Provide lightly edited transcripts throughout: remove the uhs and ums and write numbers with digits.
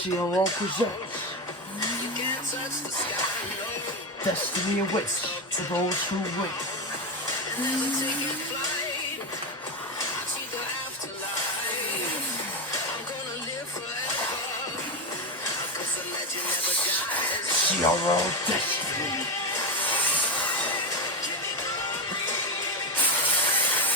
CRO presents Destiny awaits for those who wait. CRO Destiny.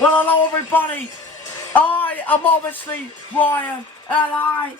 Well, hello everybody, I am obviously Ryan, and I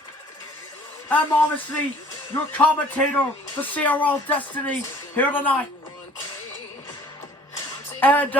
am obviously your commentator for CRO Destiny here tonight. And,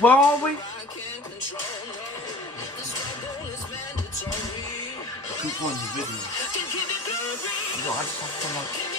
where are we? Keep on the video. No, I just have to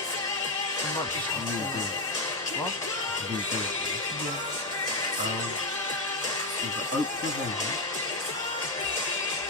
I'm not just what? Video. Yeah. Is it Oakland?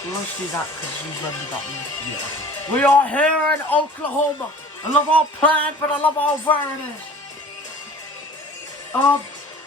We won't see that because you remember that one. Yeah. We are here in Oklahoma. I love our plan, but I love our where it is.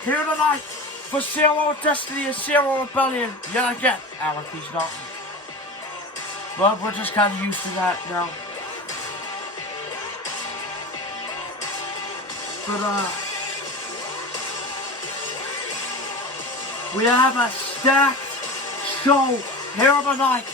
Here tonight for CRO Destiny and CRO Rebellion. Yet again, Alec, he's not. Well, we're just kind of used to that now. But, we have a stacked show here tonight.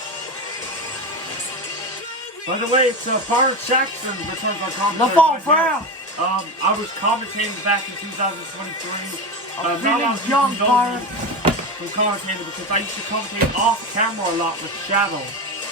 By the way, it's Bart Jackson returns on commentary. LaFall Brown. I was commentating back in 2023. I'm feeling young, Bart. From commentating because I used to commentate off camera a lot with Shadow.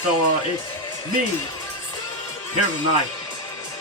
So it's me here tonight.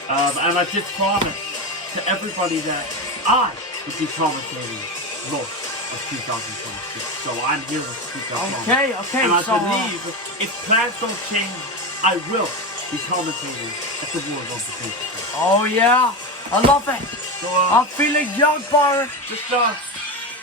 And I just promised to everybody that I would be commentating most of 2026. So I'm here to speak up. Okay, and I so, believe if plans don't change, I will be commentating at the World of the Future. Oh yeah, I love it. So I'm feeling young, Bart. Just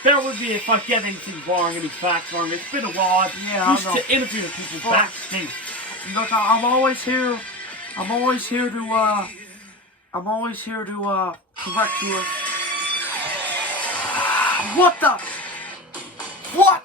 bear with me if I get anything wrong, any facts wrong. It's been a while. Yeah, used to interview people backstage. Look, I'm always here to correct you. What the? What?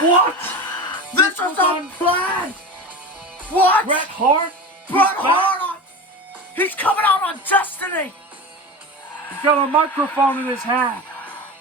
What? This was unplanned. What? Bret Hart? Bret Hart! He's coming out on Destiny. He's got a microphone in his hand.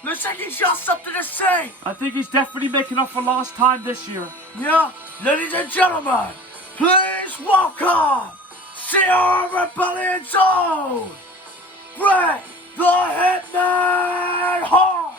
Looks like he's got something to say. I think he's definitely making up for lost time this year. Yeah, ladies and gentlemen, please welcome CR Rebellion Zone, Bret the Hitman Hart.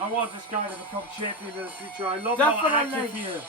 I want this guy to become champion in the future. I love Definitely. how active he is.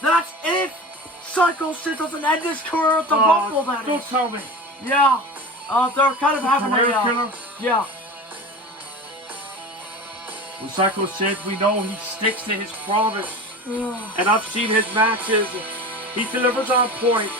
That's if Psycho Sid doesn't end his career at the Rumble, that don't is. tell me. Yeah, they're kind of having Career a, killer? yeah. With Psycho Sid, we know he sticks to his promise. And I've seen his matches. He delivers on point.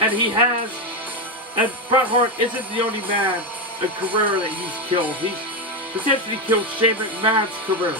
And he has. And Bret Hart isn't the only man in career that he's killed. He's potentially killed Shane McMahon's career.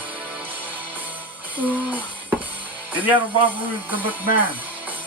And he had a rivalry with the McMahons.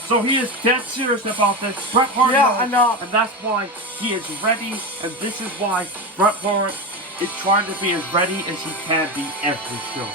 So he is dead serious about this. Bret Hart knows, and that's why he is ready. And this is why Bret Hart is trying to be as ready as he can be every show.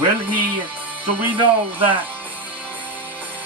Will he? So we know that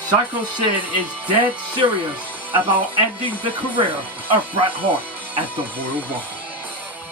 Psycho Sid is dead serious about ending the career of Bret Hart at the Royal Rumble.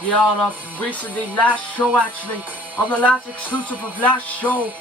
Yeah, on recently, last show actually, on the last exclusive of last show,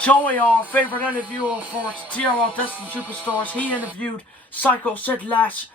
Joey, our favorite interviewer for TRL Destiny Superstars, he interviewed Psycho Sid last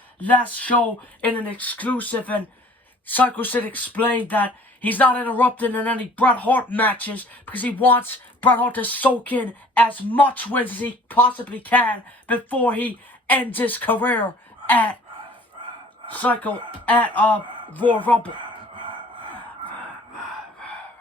show in an exclusive, and Psycho Sid explained that he's not interrupting in any Bret Hart matches because he wants Bret Hart to soak in as much wins as he possibly can before he ends his career at Royal Rumble.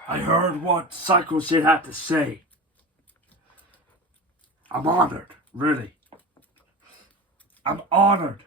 I heard what Psycho Sid had to say. I'm honored, really. I'm honored.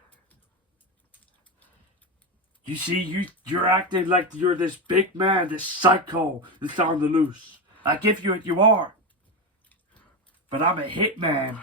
You see, you're acting like you're this big man, this psycho that's on the loose. I give you what you are. But I'm a hitman,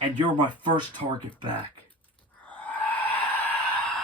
and you're my first target back.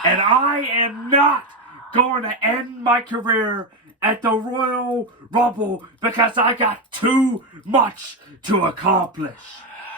And I am not going to end my career at the Royal Rumble because I got too much to accomplish.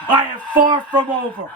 I am far from over.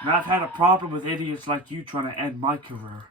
And I've had a problem with idiots like you trying to end my career.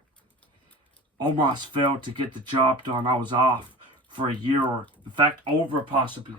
Almost failed to get the job done. I was off for a year, or in fact over possibly.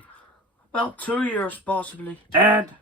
Well, 2 years possibly. And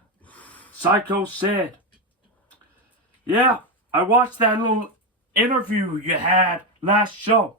Psycho said, yeah, I watched that little interview you had last show.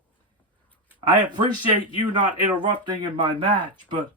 I appreciate you not interrupting in my match, but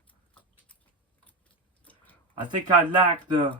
I think I lacked the...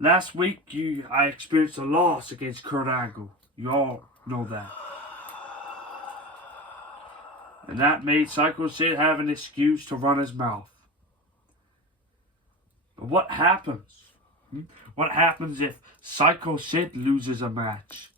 Last week I experienced a loss against Kurt Angle. You all know that. And that made Psycho Sid have an excuse to run his mouth. But what happens? What happens if Psycho Sid loses a match?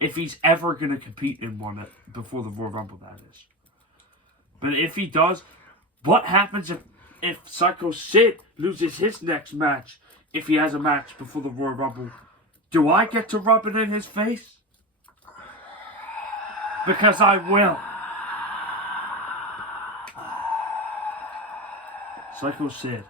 If he's ever going to compete in one before the Royal Rumble, that is. But if he does, what happens if Psycho Sid loses his next match? If he has a match before the Royal Rumble, do I get to rub it in his face? Because I will. Psycho Sid,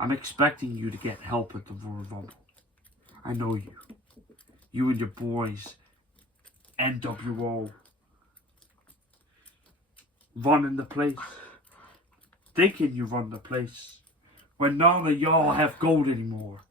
I'm expecting you to get help at the Royal Rumble. I know you. You and your boys, NWO, running the place. Thinking you run the place. When none of y'all have gold anymore.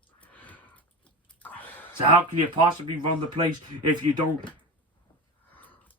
So how can you possibly run the place if you don't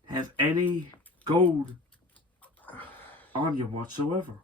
have any gold on you whatsoever?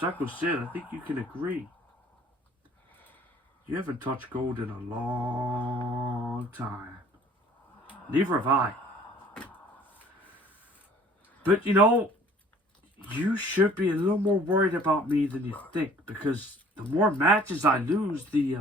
Psycho Sid, I think you can agree. You haven't touched gold in a long time. Neither have I. But you know, you should be a little more worried about me than you think, because the more matches I lose, the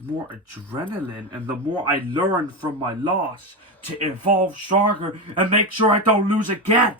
more adrenaline and the more I learn from my loss to evolve stronger and make sure I don't lose again.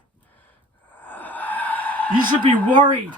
You should be worried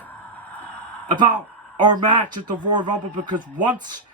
about our match at the Royal Rumble, because once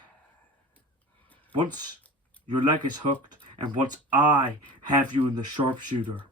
your leg is hooked and once I have you in the sharpshooter,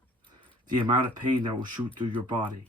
the amount of pain that will shoot through your body,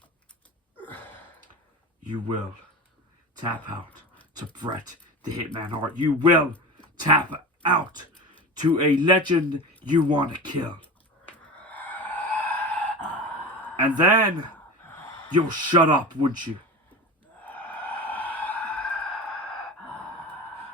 you will tap out to Bret the Hitman Hart. You will tap out to a legend you want to kill. And then you'll shut up, wouldn't you?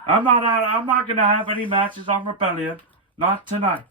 I'm not gonna have any matches on Rebellion. Not tonight.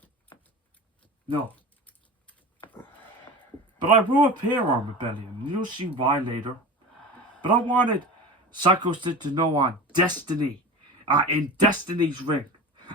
No. But I will appear on Rebellion, and you'll see why later. But I wanted Psycho Sid to know on Destiny, in Destiny's ring,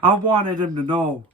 I wanted him to know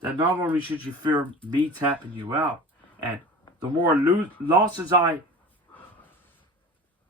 that not only should you fear me tapping you out, and the more losses I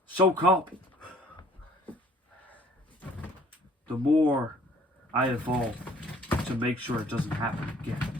soak up, the more I evolve to make sure it doesn't happen again.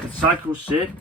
And Psycho Sid,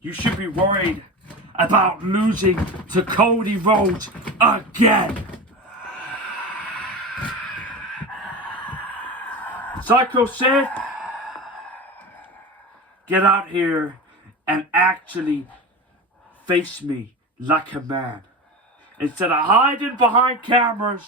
you should be worried about losing to Cody Rhodes again. Psycho Sid, get out here and actually face me like a man. Instead of hiding behind cameras,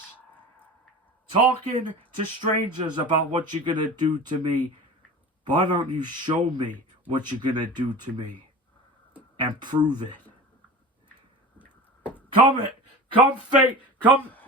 talking to strangers about what you're going to do to me, why don't you show me what you're going to do to me and prove it? Come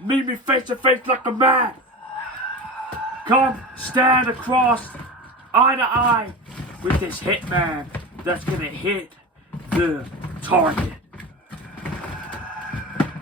meet me face to face like a man. Come stand across eye to eye with this hitman that's going to hit the target.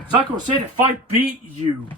Psycho Sid, if I beat you,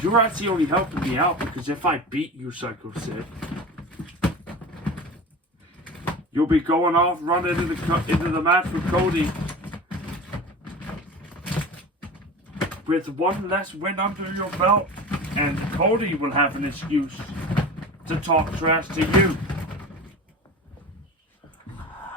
you're actually only helping me out, because if I beat you, Psycho Sid, You'll be going off running into the match with Cody with one less win under your belt, and Cody will have an excuse to talk trash to you.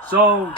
So,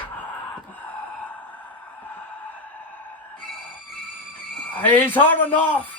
he's hard enough.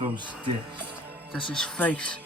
those sticks. That's his face.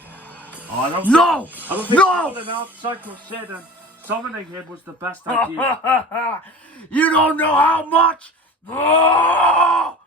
Oh, I don't No! think No! calling out Psycho Sid and summoning him was the best idea. You don't know how much. Oh!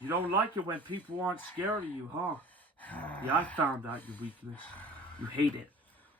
You don't like it when people aren't scared of you, huh? Yeah, I found out your weakness. You hate it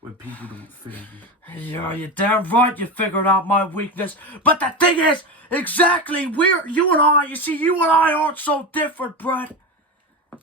when people don't fear you. Yeah, you're damn right you figured out my weakness. But the thing is, exactly, you and I aren't so different, Bret.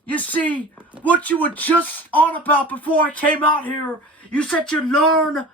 You see, what you were just on about before I came out here, you said you learn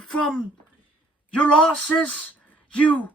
from your losses. You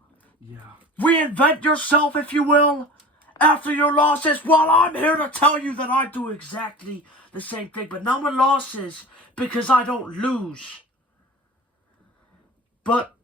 reinvent yourself, if you will, after your losses. Well, I'm here to tell you that I do exactly the same thing, but not with losses, because I don't lose. But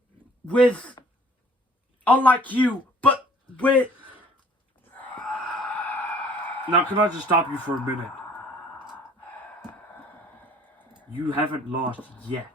with, unlike you, but with... Now, can I just stop you for a minute? You haven't lost yet.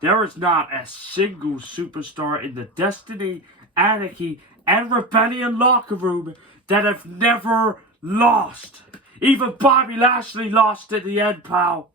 There is not a single superstar in the Destiny, Anarchy, and Rebellion locker room that have never lost. Even Bobby Lashley lost at the end, pal.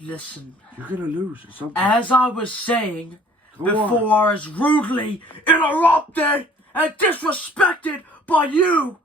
Listen. You're gonna lose or something. As I was saying, before I was rudely interrupted and disrespected by you.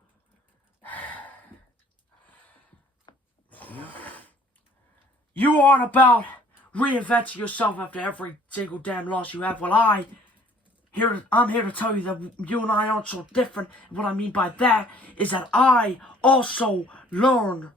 You aren't about reinventing yourself after every single damn loss you have. Well, I'm here to tell you that you and I aren't so different. And what I mean by that is that I also learn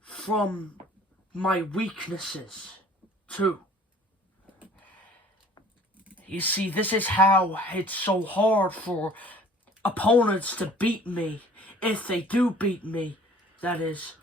from my weaknesses too. You see, this is how it's so hard for opponents to beat me. If they do beat me, that is.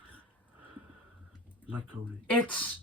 Like Cody. It's...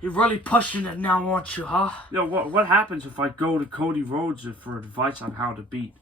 You're really pushing it now, aren't you, huh? Yo, what happens if I go to Cody Rhodes for advice on how to beat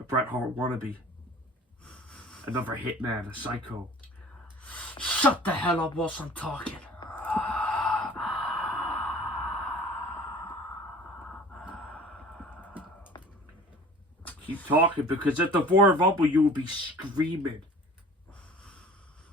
a Bret Hart wannabe? Another hitman, a psycho. Shut the hell up whilst I'm talking. Keep talking, because at the Royal Rumble you will be screaming.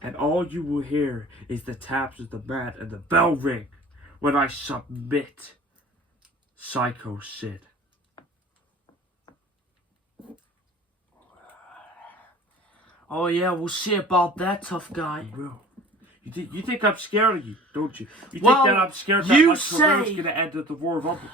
And all you will hear is the taps of the mat and the bell ring when I submit Psycho Sid. Oh yeah, we'll see about that, tough guy. Bro, you think I'm scared of you, don't you? You Well, think that I'm scared that you my say... career's gonna end at the Royal Rumble?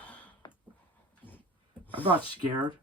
I'm not scared.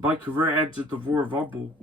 My career ends at the Royal Rumble.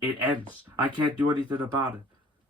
It ends. I can't do anything about it.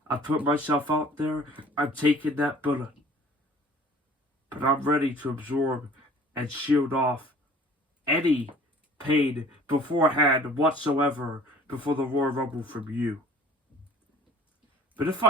I put myself out there. I'm taking that bullet. But I'm ready to absorb and shield off any pain beforehand whatsoever before the Royal Rumble from you. But if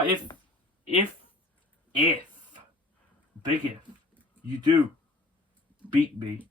big if, you do beat me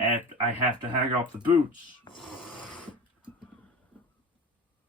and I have to hang up the boots,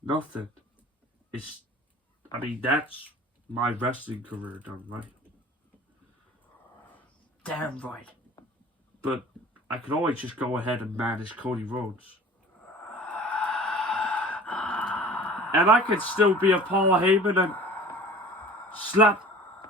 nothing. That's my wrestling career done, right? Damn right. But I could always just go ahead and manage Cody Rhodes. And I could still be a Paul Heyman and slap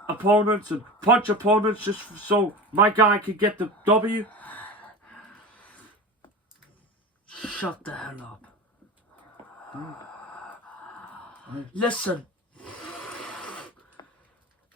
opponents and punch opponents just so my guy could get the W. Shut the hell up. Listen.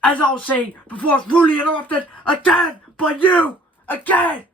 As I was saying before I was rudely interrupted again by you. Again.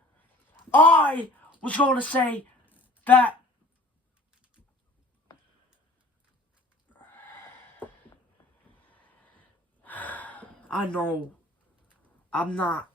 I was going to say that I know I'm not,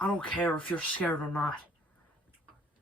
I don't care if you're scared or not.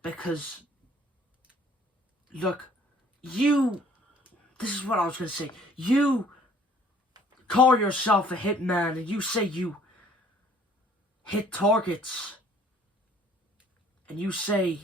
Because, look, this is what I was going to say. You call yourself a hitman and you say you hit targets. And you say,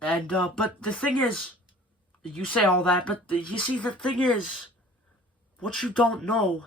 but the thing is, you say all that, but you see, the thing is, what you don't know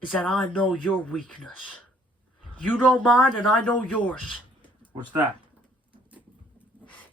is that I know your weakness. You know mine and I know yours. What's that?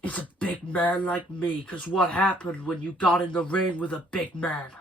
It's a big man like me, because what happened when you got in the ring with a big man?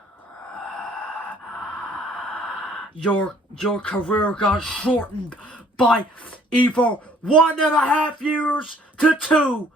Your career got shortened by either 1.5 years to 2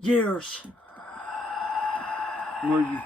years. Well, you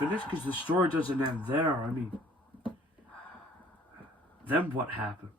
finished? Because the story doesn't end there. I mean, then what happened?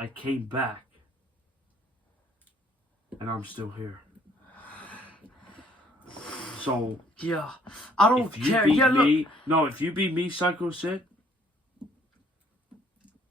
I came back. And I'm still here. So... yeah, I don't care. Yeah, look. No, if you beat me, Psycho Sid,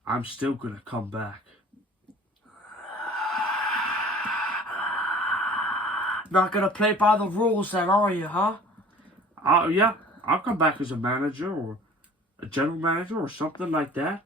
I'm still gonna come back. Not gonna play by the rules then, are you, huh? Yeah, I'll come back as a manager or a general manager or something like that.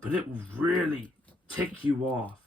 But it will really tick you off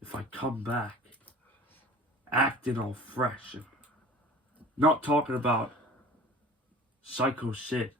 if I come back acting all fresh and not talking about Psycho Sid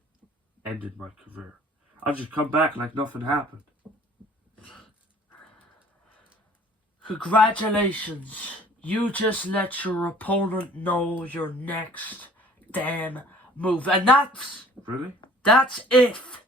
ended my career. I'll just come back like nothing happened. Congratulations. You just let your opponent know your next damn move. And that's... Really? That's if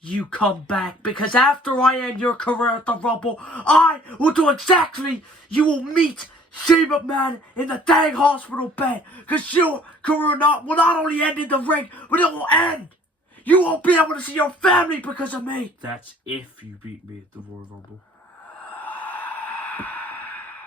you come back. Because after I end your career at the Rumble, I will do exactly... You will meet Shane McMahon in the dang hospital bed. Because your career will not only end in the ring, but it will end. You won't be able to see your family because of me. That's if you beat me at the Royal Rumble.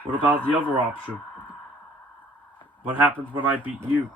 What about the other option? What happens when I beat you?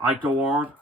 I go on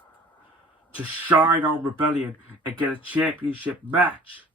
to shine on Rebellion and get a championship match.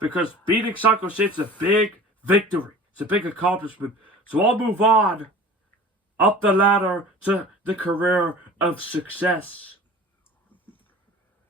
Because beating Psycho Sid's a big victory. It's a big accomplishment. So I'll move on up the ladder to the career of success.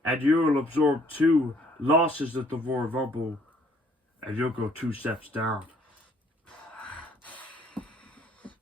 And you'll absorb 2 losses at the Royal Rumble. And you'll go 2 steps down.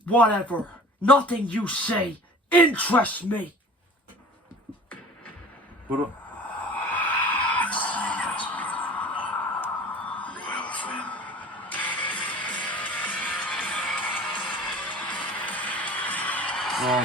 Whatever. Nothing you say interests me. But oh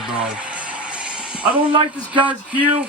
no. I don't like this guy's view.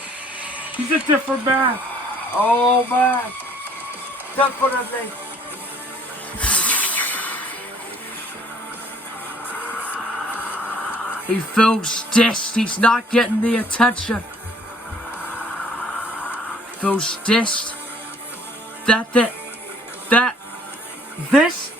He's a different man. Oh man. Definitely. He feels dissed. He's not getting the attention. Feels dissed. This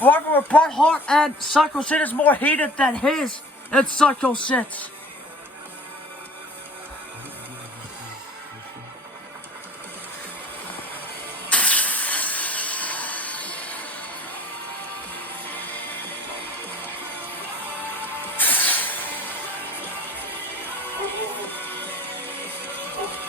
rivalry with Bret Hart and Psycho Sid is more hated than his and Psycho Sid's.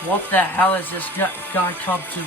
What the hell has this guy come to?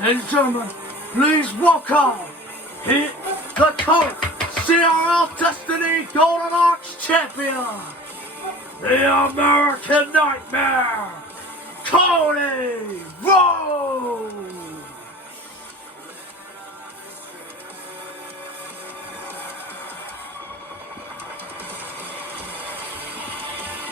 Ladies and gentlemen, please welcome the current CRL Destiny Golden Arch Champion, the American Nightmare, Cody Rhodes!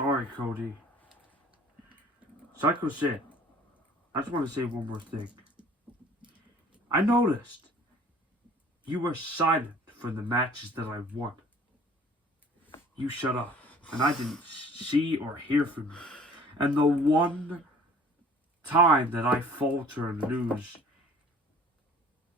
sorry, Cody. Psycho Sid, I just want to say one more thing. I noticed you were silent for the matches that I won. You shut up, and I didn't see or hear from you. And the one time that I falter and lose,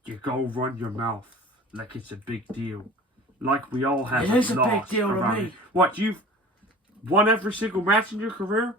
you go run your mouth like it's a big deal. Like we all have It is a big lost deal to around me. it. What, you've won every single match in your career?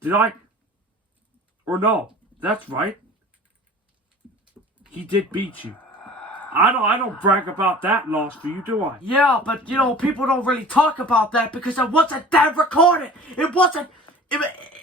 Did I? Or no? That's right. He did beat you. I don't brag about that loss for you, do I? Yeah, but you know, people don't really talk about that because it wasn't that recorded. It wasn't.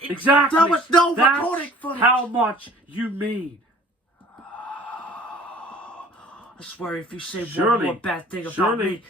Exactly. There was no That's recording footage. how much you mean. I swear, if you say one more bad thing about me,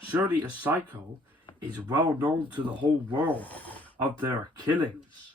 surely a psycho is well known to the whole world of their killings.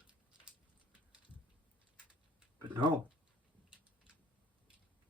But no.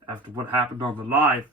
After what happened on the live,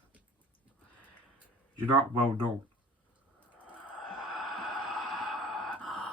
you're not well known.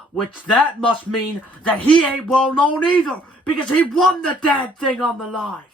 Which that must mean that he ain't well known either, because he won the damn thing on the live.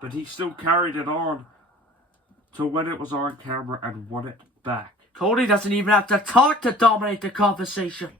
But he still carried it on to when it was on camera and won it back. Cody doesn't even have to talk to dominate the conversation.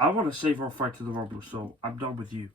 I want to save our fight to the Rumble, so I'm done with you.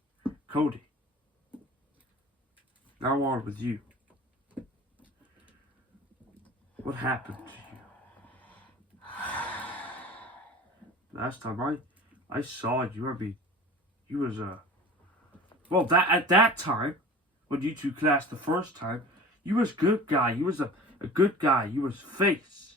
Cody. Now on with you. What happened to you? Last time I saw you, I mean, you was well, at that time, when you two clashed the first time, you was good guy. You was a good guy. You was face.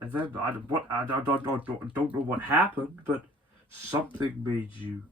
And then I don't know what happened, but something made you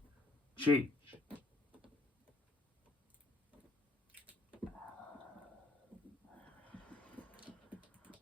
change.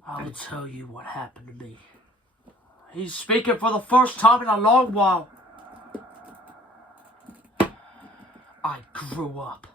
I'll tell you what happened to me. He's speaking for the first time in a long while. I grew up.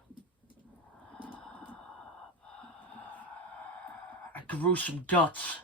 I grew some guts.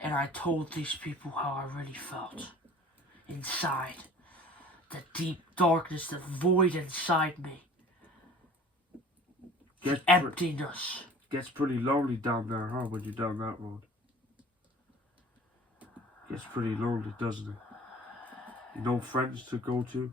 And I told these people how I really felt. Inside. The deep darkness, the void inside me. The emptiness. Gets pretty lonely down there, huh, when you're down that road. Gets pretty lonely, doesn't it? You no friends to go to?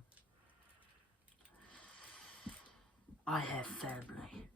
I have family.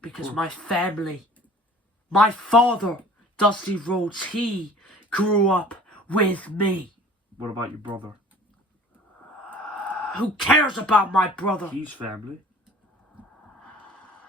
Because my family, my father, Dusty Rhodes, he grew up with me. What about your brother? Who cares about my brother? He's family.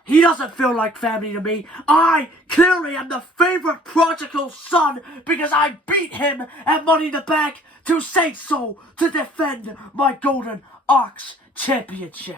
He doesn't feel like family to me. I clearly am the favorite prodigal son because I beat him at Money in the Bank to say so, to defend my Golden Ox Championship.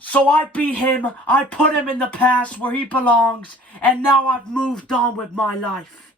So I beat him, I put him in the past where he belongs, and now I've moved on with my life.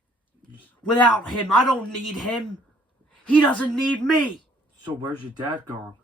Without him, I don't need him. He doesn't need me. So where's your dad gone?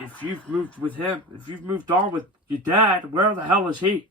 If you've moved with him, if you've moved on with your dad, where the hell is he?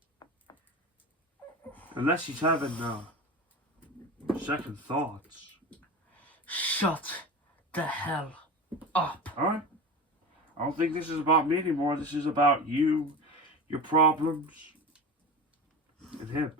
Unless he's having second thoughts. Shut the hell up. Alright? I don't think this is about me anymore. This is about you, your problems, and him.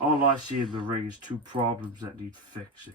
All I see in the ring is two problems that need fixing.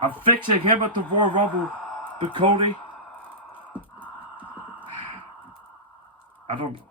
I'm fixing him at the Royal Rumble, but Cody, I don't know.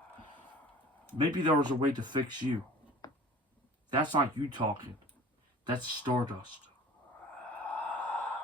Maybe there was a way to fix you. That's not you talking. That's Stardust.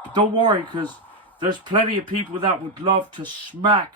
But don't worry, because there's plenty of people that would love to smack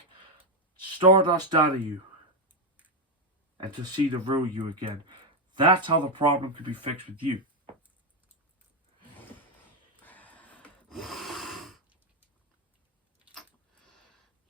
Stardust out of you. And to see the real you again. That's how the problem could be fixed with you.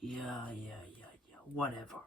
Yeah. Whatever.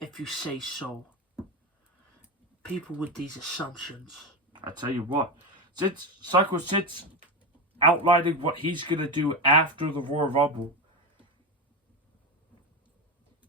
if you say so. People with these assumptions. I tell you what, since Psycho Sid's outlining what he's gonna do after the Royal Rumble,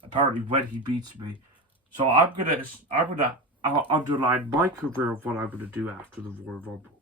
apparently when he beats me, so I'll underline my career of what I'm gonna do after the Royal Rumble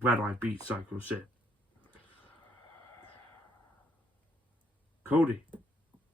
when I beat Psycho Sid. Cody,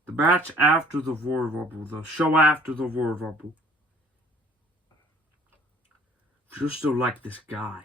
the match after the Royal Rumble, the show after the Royal Rumble. If you're still like this guy,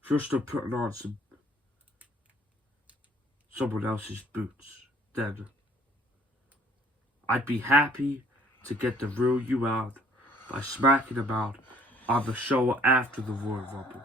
if you're still putting on someone else's boots, then I'd be happy to get to rule you out by smacking him out on the show after the Royal Rumble.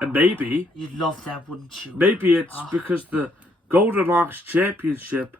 And maybe... You'd love that, wouldn't you? Maybe it's because the Golden Ox Championship...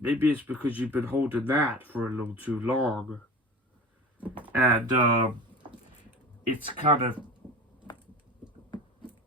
Maybe it's because you've been holding that for a little too long. And, it's kind of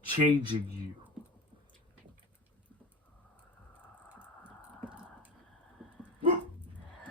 changing you.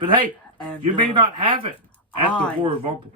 But hey, and, you may not have it at the Royal Rumble.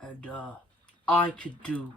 And, I could do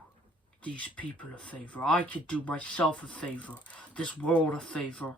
these people a favor. I could do myself a favor. This world a favor.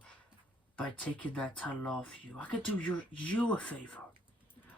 By taking that title off you. I could do you a favor.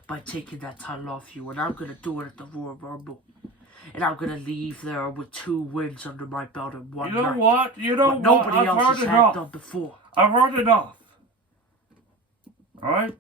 By taking that title off you. And I'm going to do it at the Royal Rumble. And I'm going to leave there with 2 wins under my belt in one night. You know what? Nobody else has had done before. I've heard enough. Alright?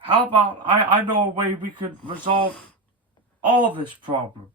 How about, I know a way we could resolve all this problem.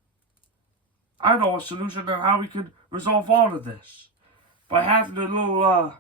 I know a solution to how we can resolve all of this. By having a little,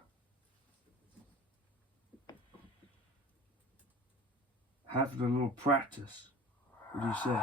practice. What do you say?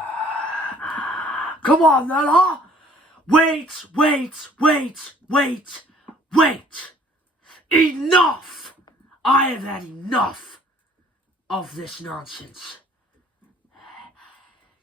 Come on, then, huh? Wait. Enough! I have had enough of this nonsense.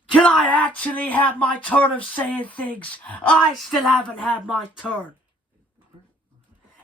Can I actually have my turn of saying things? I still haven't had my turn.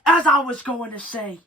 As I was going to say,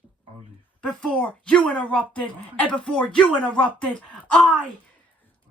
before you interrupted, and before you interrupted, I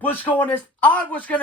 was gonna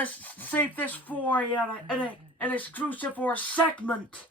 save this for an exclusive or a segment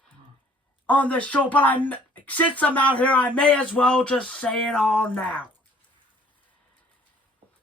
on the show. But since I'm out here, I may as well just say it all now.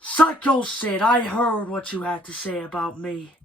Psycho Sid, I heard what you had to say about me.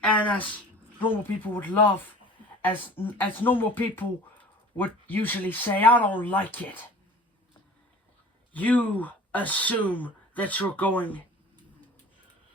And as normal people would love, as normal people would usually say, I don't like it. You assume that you're going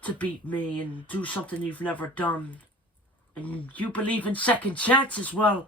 to beat me and do something you've never done. And you believe in second chances. Well,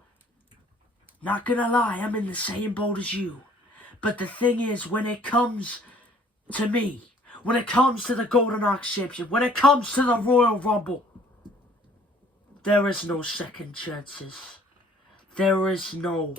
not gonna lie, I'm in the same boat as you. But the thing is, when it comes to me, when it comes to the Golden Ox Championship, when it comes to the Royal Rumble, there is no second chances. There is no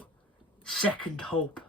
second hope.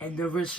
And there is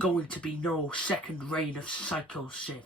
going to be no second reign of Psycho Sid.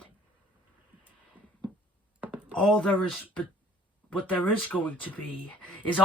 What there is going to be is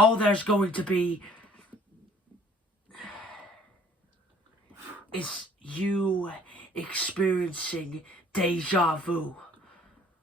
is you experiencing deja vu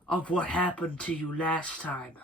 of what happened to you last time.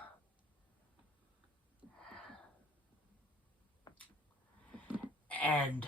And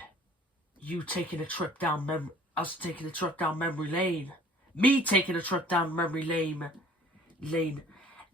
you taking a trip down us taking a trip down memory lane. Me taking a trip down memory lane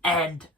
and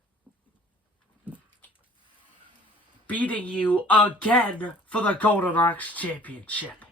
beating you again for the Golden Ox Championship.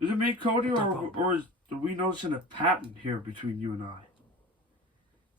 Is it me, Cody, or are we noticing a pattern here between you and I?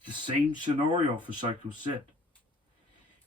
The same scenario for Psycho Sid.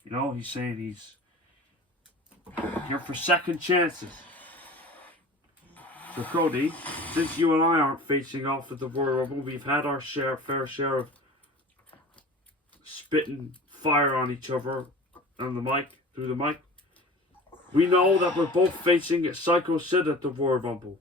You know, he's saying he's here for second chances. So Cody, since you and I aren't facing off at the Royal Rumble, we've had our fair share of spitting fire on each other on the mic, through the mic. We know that we're both facing Psycho Sid at the Royal Rumble.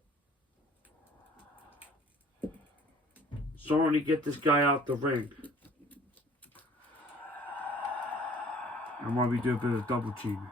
Starting to get this guy out the ring. And why we do a bit of double teaming.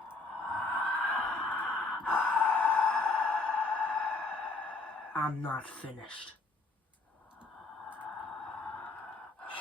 I'm not finished.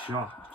Shocked.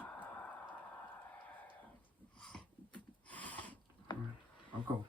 I'll go.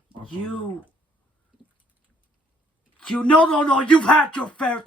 No, you've had your fair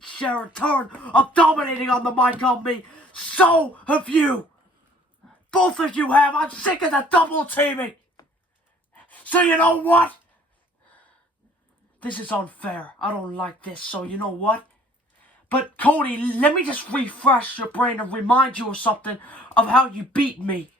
share and turn of dominating on the mic on me. So have you. Both of you have. I'm sick of the double teaming. So you know what? This is unfair. I don't like this, so you know what? But Cody, let me just refresh your brain and remind you of something of how you beat me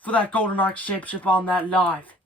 for that Golden Arc Championship on that live.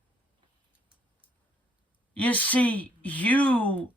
You see, you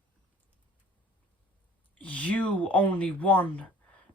only won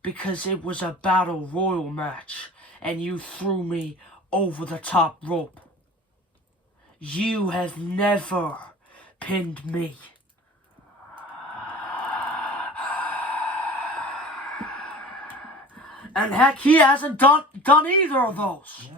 because it was a battle royal match and you threw me over the top rope. You have never pinned me. And heck, he hasn't done either of those.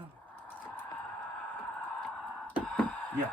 Yeah.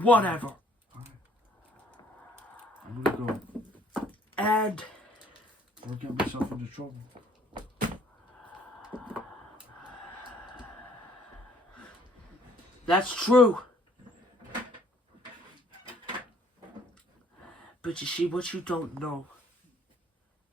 Whatever. I'm gonna go. And Or get myself into trouble. that's true. But you see, what you don't know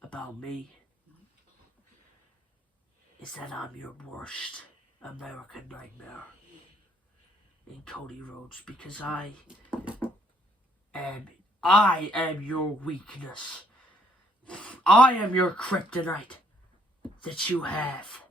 about me is that I'm your worst American nightmare in Cody Rhodes, because I am your weakness. I am your kryptonite that you have.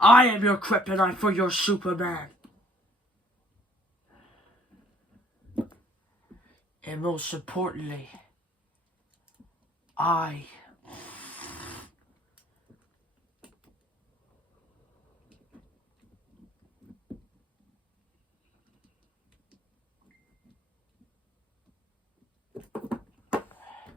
I am your kryptonite for your Superman. And most importantly,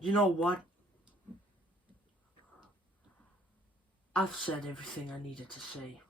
you know what? I've said everything I needed to say.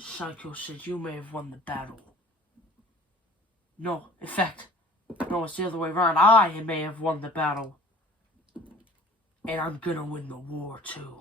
Psycho said you may have won the battle. No, in fact, no, it's the other way around. I may have won the battle. And I'm gonna win the war too.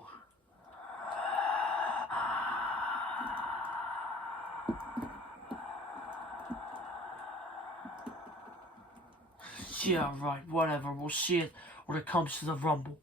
Yeah, right, whatever. We'll see it when it comes to the Rumble.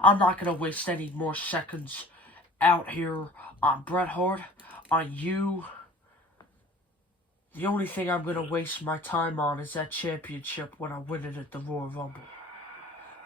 I'm not gonna waste any more seconds out here on Bret Hart, on you. The only thing I'm gonna waste my time on is that championship when I win it at the Royal Rumble.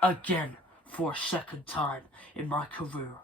Again, for a second time in my career.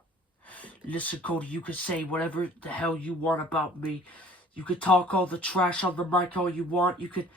Listen, Cody, you can say whatever the hell you want about me. You could talk all the trash on the mic all you want. You could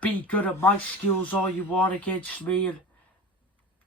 be good at my skills all you want against me and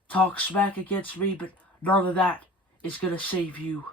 talk smack against me, but none of that is gonna save you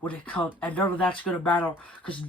when it comes, and none of that's gonna matter, because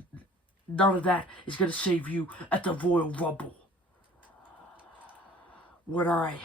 none of that is gonna save you at the Royal Rumble when I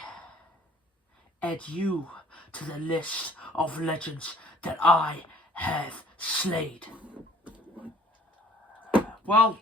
add you to the list of legends that I have slayed. Well,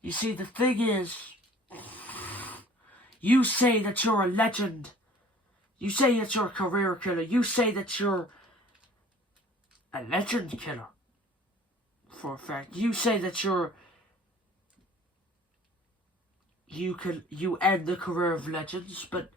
you see, the thing is, you say that you're a legend. You say that you're a career killer. You say that you're a legend killer. For a fact. You say that you end the career of legends, but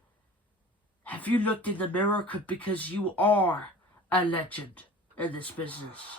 have you looked in the mirror? Because you are a legend in this business.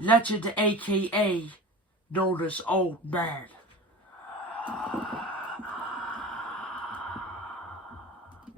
Legend, aka known as Old Man.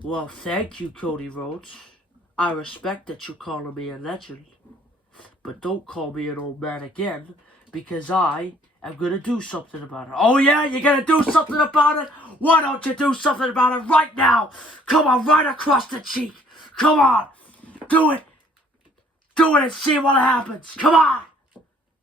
Well, thank you, Cody Rhodes. I respect that you're calling me a legend. But don't call me an old man again, because I am going to do something about it. Oh yeah, you're going to do something about it? Why don't you do something about it right now? Come on, right across the cheek. Come on. Do it. Do it and see what happens. Come on.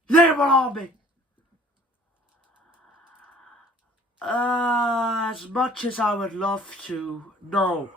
Lay it on me. As much as I would love to, no.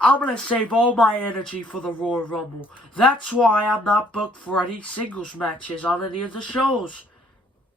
I'm gonna save all my energy for the Royal Rumble. That's why I'm not booked for any singles matches on any of the shows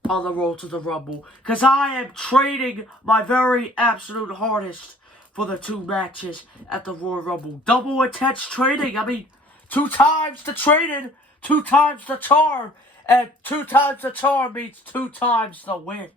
on the road to the Rumble. Because I am training my very absolute hardest for the 2 matches at the Royal Rumble. Double intense training. I mean, 2 times the training, 2 times the charm. And 2 times the charm means 2 times the win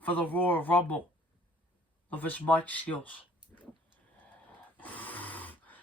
for the Royal Rumble of his mic skills.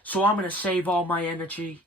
So I'm going to save all my energy.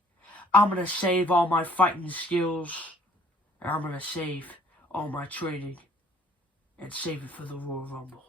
I'm going to save all my fighting skills. And I'm going to save all my training. And save it for the Royal Rumble.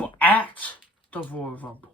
Or at the Royal Rumble.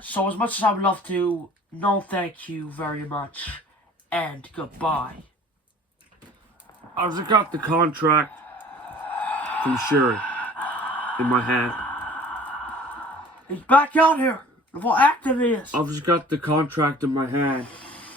So as much as I would love to, no thank you very much. And goodbye. I've just got the contract from Shuri in my hand. He's back out here. What active he is. I've just got the contract in my hand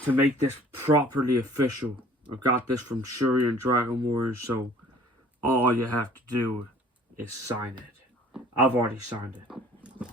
to make this properly official. I got this from Shuri and Dragon Warriors, so all you have to do is sign it. I've already signed it.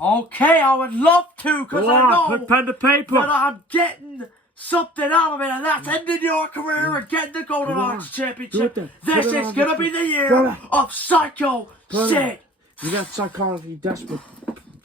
Okay, I would love to, because I know put pen to paper. that I'm getting something out of it, and that's ending your career and getting the Golden Arts Championship. This is going to be the year of Psycho Sid. You got psychology desperate,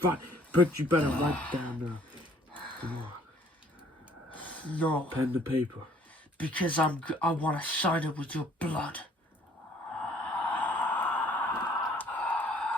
but you better write down No, pen to paper. because I want to sign it with your blood.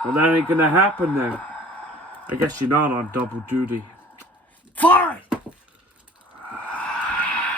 Well, that ain't gonna happen then. I guess you're not on double duty. Fine!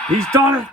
He's done it!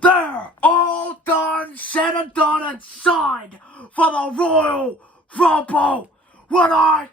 They're all done, said and done and signed for the Royal Rumble. When I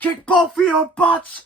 kick both of your butts,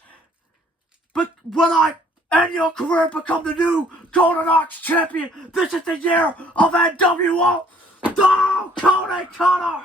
but when I end your career and become the new Golden Axe Champion, this is the year of NWO. Oh, Cody Connor!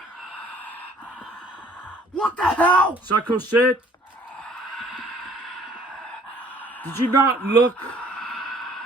What the hell? Psycho Sid? Did you not look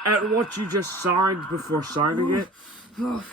at what you just signed before signing it? You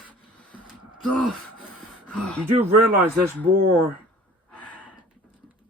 do realize there's more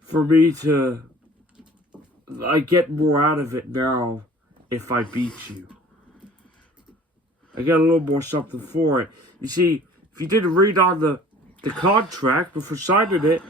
for me to... I get more out of it now if I beat you. I get a little more something for it. You see, if you didn't read on the contract before signing it,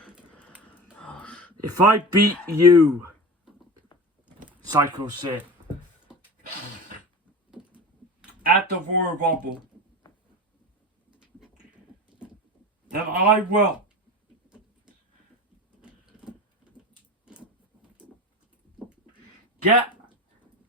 if I beat you, Psycho Sid, at the Royal Rumble, then I will get,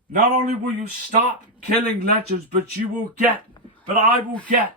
not only will you stop killing legends, but I will get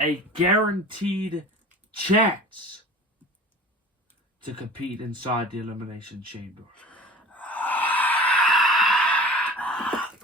a guaranteed chance to compete inside the Elimination Chamber.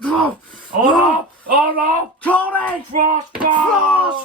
No! Oh no! Oh no! Cody! Frostball!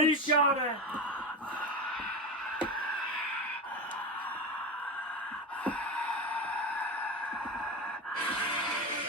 He got it!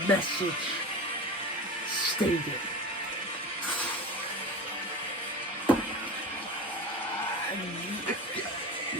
Message stated.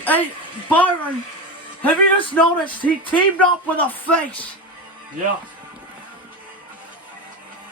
Hey, Byron, have you just noticed he teamed up with a face? Yeah.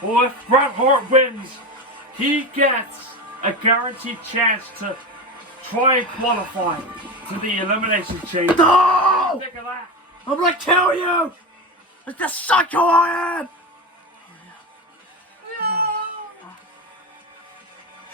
Well, if Bret Hart wins, he gets a guaranteed chance to try and qualify to the Elimination Chamber. No! Think of that. I'm gonna kill you! It's the psycho I am!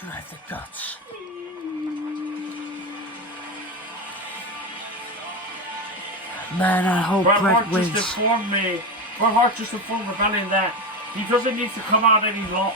You have the guts. Man, I hope Bret Bret Hart wins. just informed me. Bret Hart just informed Rebellion that he doesn't need to come out anymore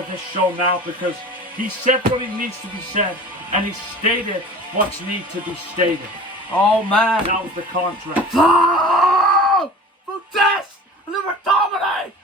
of this show now because he said what he needs to be said and he stated what's need to be stated. Oh man. That was the contract. Oh! For death! And then we're dominate!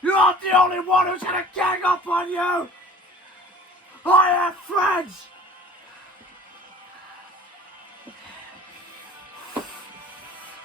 You're not the only one who's gonna gang up on you! I have friends!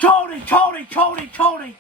Cody!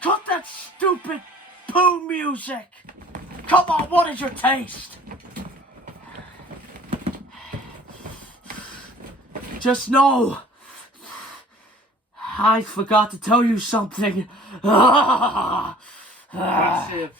Cut that stupid poo music! Come on, what is your taste? Just know, I forgot to tell you something. That's it.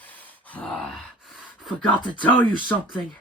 Forgot to tell you something.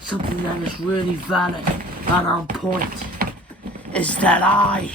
Something that is really valid and on point is that I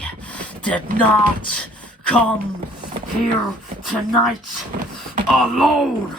did not come here tonight alone.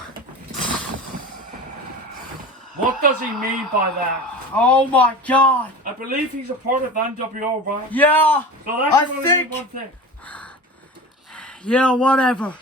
What does he mean by that? Oh my God. I believe he's a part of NWO, right? Yeah, So that I can only think. mean one thing. Yeah, whatever.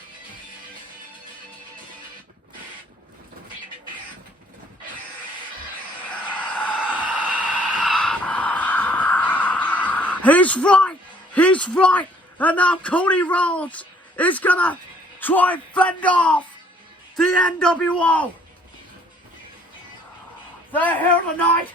He's right, and now Cody Rhodes is gonna try and fend off the NWO. They're here tonight,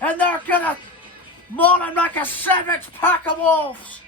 and they're gonna maul him like a savage pack of wolves.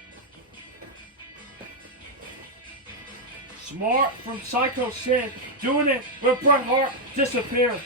Smart from Psycho Sid, doing it when Bret Hart disappears.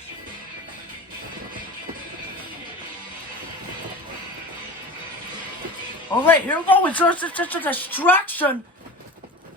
Oh wait, here we go, it's just a distraction.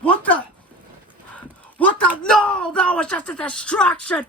What the? No, that was just a distraction.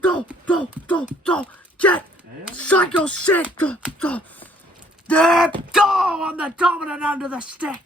Don't get Psycho Sid. There, go on the dominant end of the stick.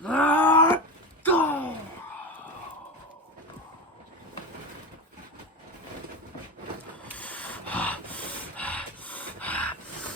There, go.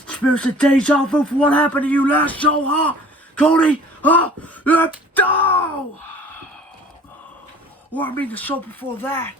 Experience a deja vu for what happened to you last show, huh? Cody, huh? No! Or I mean the show before that.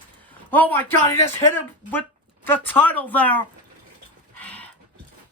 Oh my God, he just hit him with the title there.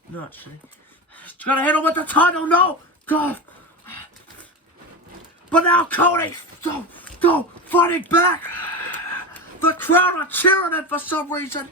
Nuts, see? He's gonna hit him with the title, no! Go! But now Cody, fighting back. The crowd are cheering him for some reason.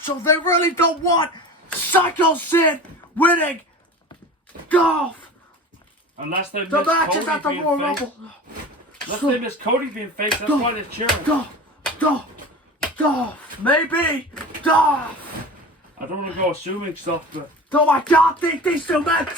So they really don't want Psycho Sid winning golf. Unless they miss The match Cody is at the being Royal face. Rumble. Unless they miss Cody being face, that's why they're cheering. Golf. Maybe. Golf. I don't want to go assuming stuff, but... Oh my God, these two men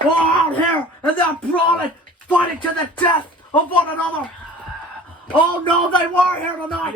are out here and they're brawling, fighting to the death of one another. Oh no, they were here tonight.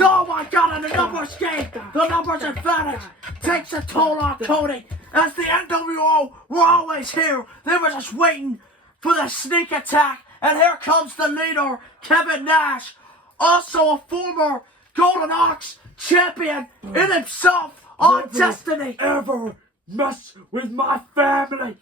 Oh my God, and the numbers game, the numbers advantage takes a toll on Cody. As the NWO were always here, they were just waiting for the sneak attack. And here comes the leader, Kevin Nash, also a former Golden Ox champion in himself on Destiny. Ever mess with my family?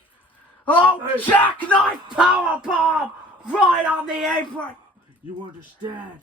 Oh, jackknife powerbomb right on the apron. You understand?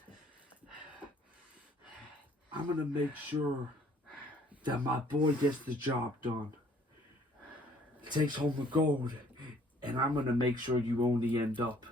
I'm gonna make sure that my boy gets the job done. Takes home the gold, and I'm gonna make sure you only end up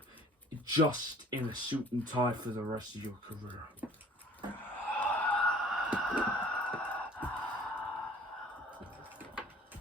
just in a suit and tie for the rest of your career.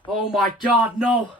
Oh my God, no.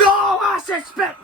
No, acid spit.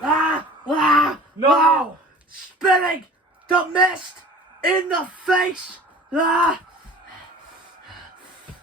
No. Spitting the mist in the face.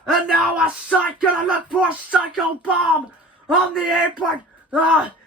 And now a psych gonna look for a psycho bomb on the apron.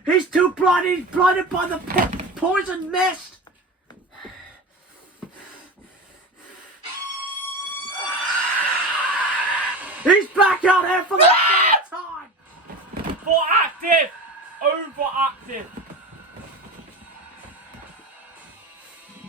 He's too blind. He's blinded by the poison mist. He's back out here for the third time. For active! Overactive!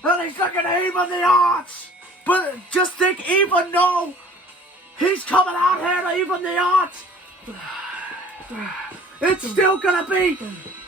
And he's looking to even the odds. But just think, even though he's coming out here to even the odds, it's still gonna be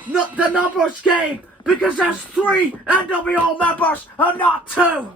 the numbers game because there's 3 NWO members and not 2.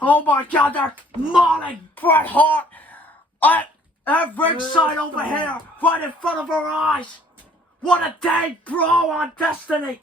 Oh my God, they're mauling Bret Hart at ringside over here, right in front of our eyes. What a dang brawl on Destiny.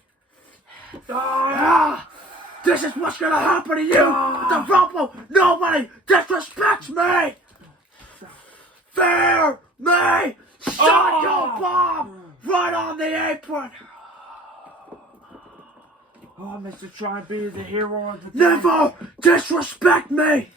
This is what's gonna happen to you. The Rumble, nobody disrespects me. Fair Me! Psycho Bomb! Right on the apron! Oh, Mr. Try and be the hero of the day. Never disrespect me!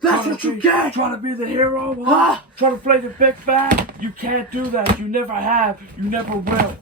That's what you get! Trying to be the hero, huh? Huh? Trying to play the big bad? You can't do that. You never have. You never will.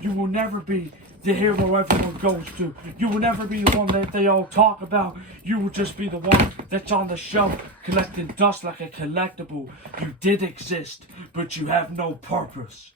You will never be the hero everyone goes to. You will never be the one that they all talk about. You will just be the one that's on the show collecting dust like a collectible. You did exist, but you have no purpose.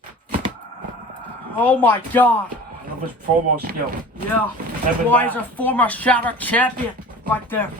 Oh my god! I love his promo skill. Yeah. Evan Why he's Bass. a former Shatter champion right there.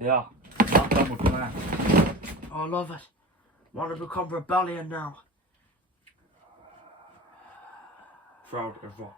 Yeah, not done with that. Oh, I love it. Want to become Rebellion now. Proud evolves.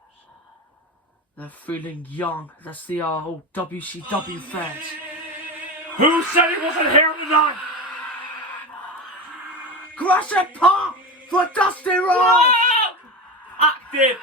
They're feeling young. That's the old WCW fans. Who said he wasn't here tonight? Aggressive pop for Dusty Rhodes! Active.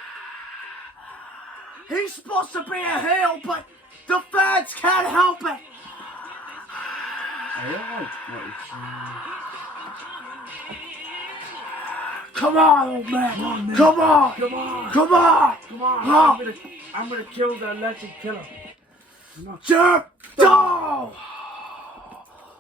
He's supposed to be a heel, but the fans can't help it. Come on, old man. Come on. Come on. Come on. Come on. Huh? I'm gonna kill that legend killer. Jump. Go.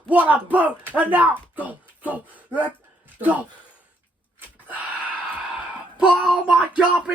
What a boot. And now. Go. Oh my god,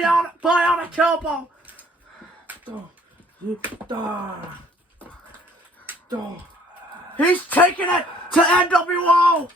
bionic elbow. He's taking it to NWO.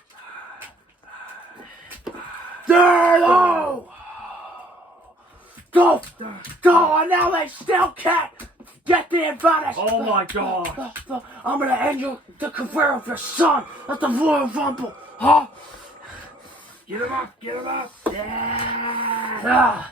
Go! And now they still can't get the advantage. Oh my god. I'm gonna end the career of your son at the Royal Rumble. Huh? Get him up. Yeah.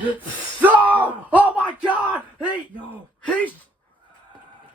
No! Oh my god!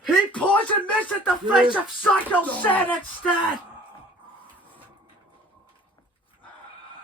He poisoned Miss at the face of Psycho Sid instead!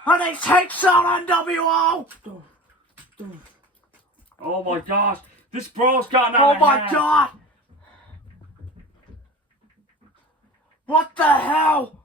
And he takes out NWO! Oh my gosh. This brawl's gotten out Oh of my hand. god! What the hell?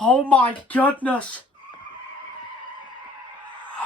Oh my goodness!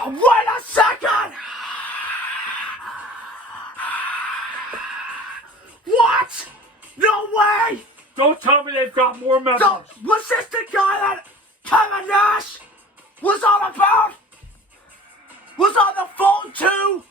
Wait a second! What? No way! Don't tell me they've got more members. Was this the guy that Kevin Nash was on about? Was on the phone too?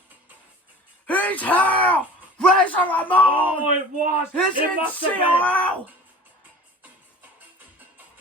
He's here! Razor Ramon! Oh, it was. He's It in must have been. CRL!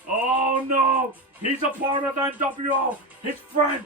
Oh no. He's a part of NWO. His friend.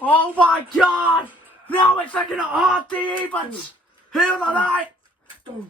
Oh my god! Now it's like an haunt the evens! Here tonight!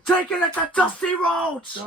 Taking it to Dusty Rhodes!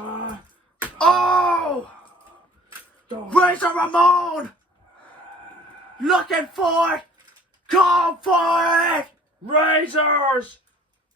Oh! Razor Ramon! Looking for it! Call for it! Razors.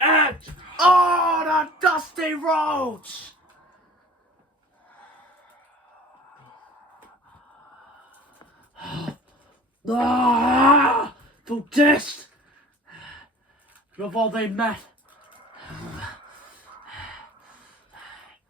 Edge. Oh, the Dusty Rhodes! To this! Of all they met.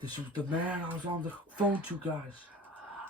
This was the man I was on the phone to, guys.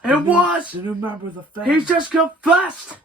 It was! The new member of the family. He just confessed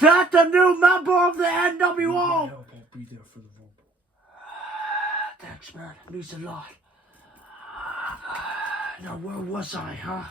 that the new member of the My NWO. help won't be there for the Rumble. Thanks, man. It means a lot. Now, where was I, huh?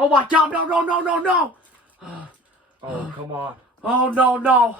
Oh my god, no! Oh, come on. Oh no!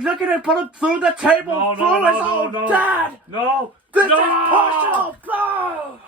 Look at it, put him through the table, No, through his own dad! No. This no. is personal! Boom!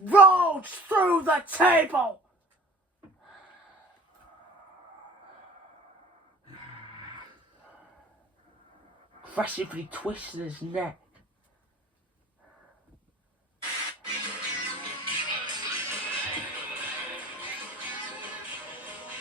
Rhodes through the table! Aggressively twisted his neck.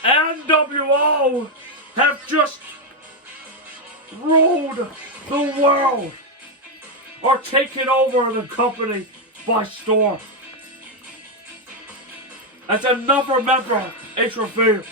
NWO have just ruled the world, or taken over the company by storm. as another member is revealed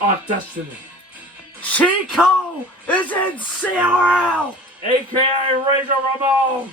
on Destiny. Chico is in CRL! AKA Razor Ramon.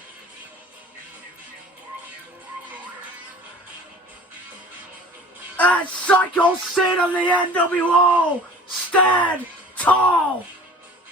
And Psycho Sid of the NWO stand tall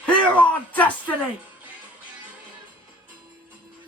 here on Destiny.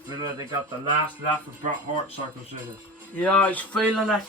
You know they got the last laugh with Bret Hart, Psycho Sid. Yeah, he's feeling it.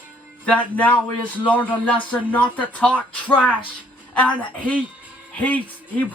That now he has learned a lesson not to talk trash. And he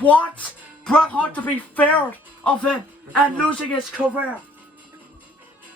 wants Bret Hart to be feared of him and losing his career.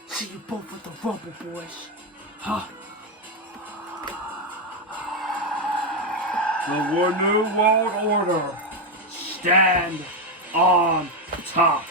See you both with the Rumble, boys. Huh. The New World Order stand on top.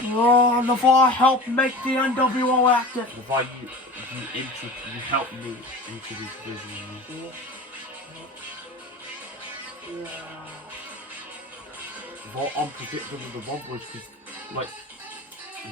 Oh, LeVar helped make the NWO active. LeVar, you helped me introduce business. LeVar unpredictable the Rumble because, like,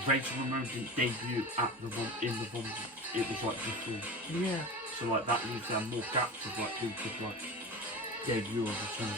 Razor Ramon didn't debut at the in the Rumble. It was like before. Yeah. So like that leaves there more gaps of like who could like debut or return.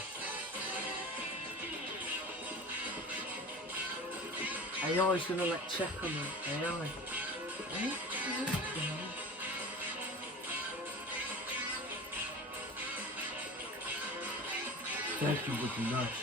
Are you always gonna like check on them? AI? Thank you would be nice.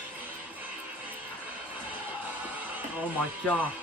Oh my god.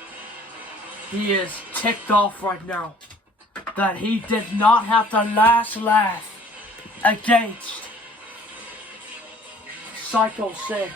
He is ticked off right now that he did not have the last laugh against Psycho Sid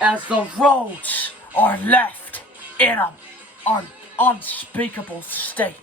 as the Rhodes are left in an unspeakable state.